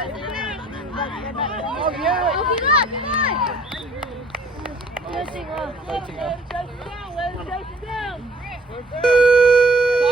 Oh, yeah.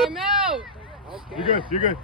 Time out. You're good.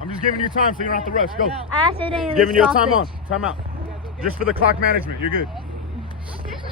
I'm just giving you time so you don't have to rush. Go. I accidentally Giving you a stopped time out. Just for the clock management. You're good.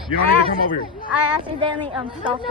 You don't need to come over here. I accidentally stopped it.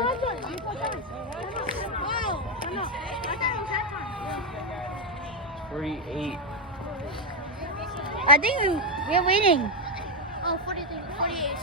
48. I think we're winning. Oh, 48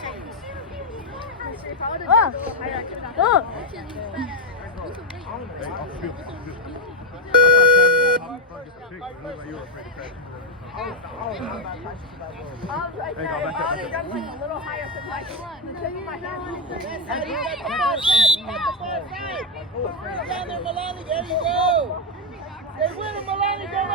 seconds. Oh. Oh. Hey, off the field.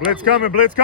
Blitz coming.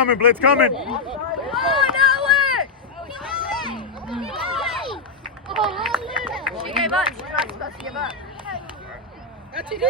She gave up. She's not supposed to give up. That's TD?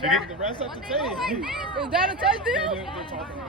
TD? The rest of the team. Is that a touchdown? They're talking.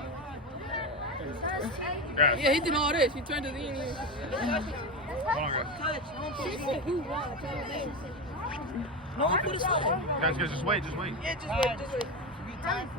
Yeah, he did all this. He turned to the end. Hold on, guys. No one put his flag. Guys, just wait. Yeah, just wait. Time.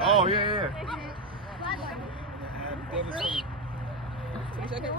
Oh, yeah. 20 seconds.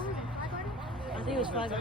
I think it was 5.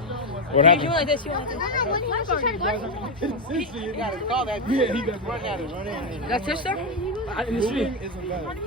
What happened? You like this, you like this. You gotta call that. Yeah, he goes run at it. That's touchdown? In the street. Isn't bad.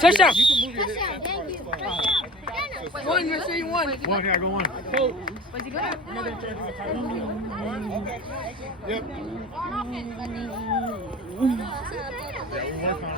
Touchdown. You can move your Touchdown, thank you. One, you're saying one. One, yeah, go one. Was he good? Yep.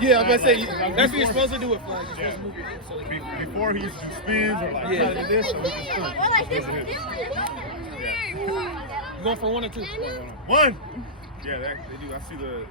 Yeah, I'm gonna say that's what you're supposed to do with flags. You're supposed to move your hips so they can- Before he spins or like Yeah. this, so he can spin. Or like this. You going for 1 or 2? One. Yeah, they do. I see the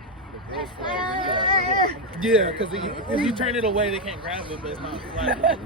girls flag. Yeah, because if you turn it away, they can't grab it, but it's not flag. They're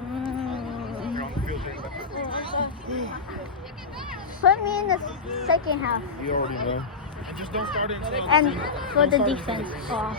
on the field. Put me in the second half. We already know. And just don't start it until And for the defense. Oh.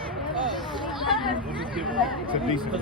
It's a decent.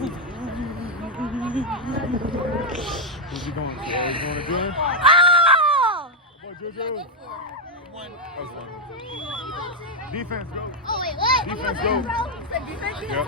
Who's he going for? He's going to Jordan? Oh! Boy, Juju. one. That was fun. Defense, go. Oh, wait, what? Defense, go. Yep.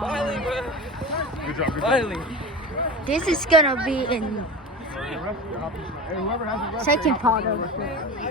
Finally, bro. Good job. Finally. This is gonna be in Hey, whoever has the rest, second part of the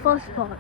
first part.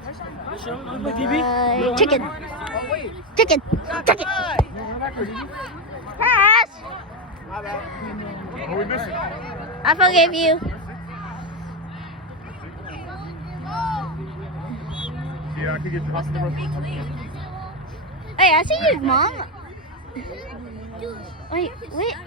Chicken. Pass. What are we missing? I forgive you. Yeah, I could get the rest of the Hey, I see your mom. Wait,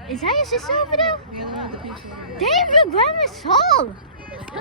is that your sister over there? Damn, your grandma's tall. I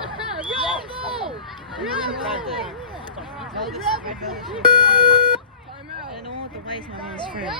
don't want the vice my mom's friend.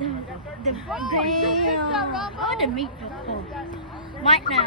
Damn. I want to meet the Right now.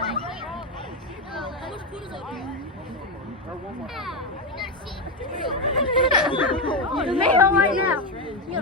Meet her right now.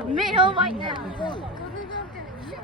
Meet her right now.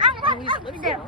Up there.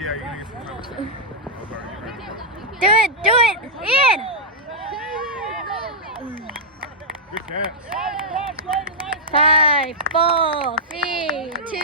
Yeah, you're gonna get some time. Do it, Ian. Good catch. 5, 4, 3, 2,